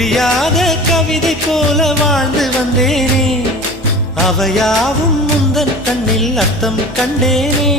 புரியாத கவிதை போல வாழ்ந்து வந்தேனே, அவையாவும் முந்தன் கண்ணில் அர்த்தம் கண்டேனே.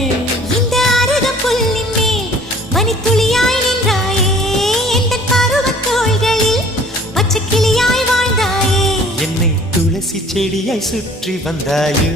இந்த அருகம் புல்லின் மேல் மணித்துளியாய் நின்றாயே, எந்த பருவத் தோள்களில் பச்சை கிளியாய் வாழ்ந்தாயே. என்னை துளசி செடியாய் சுற்றி வந்தாயோ,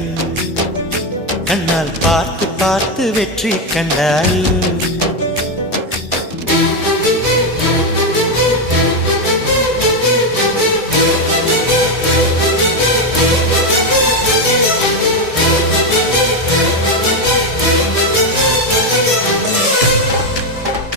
கண்ணால் பார்த்து பார்த்து வெற்றி கண்டாயோ.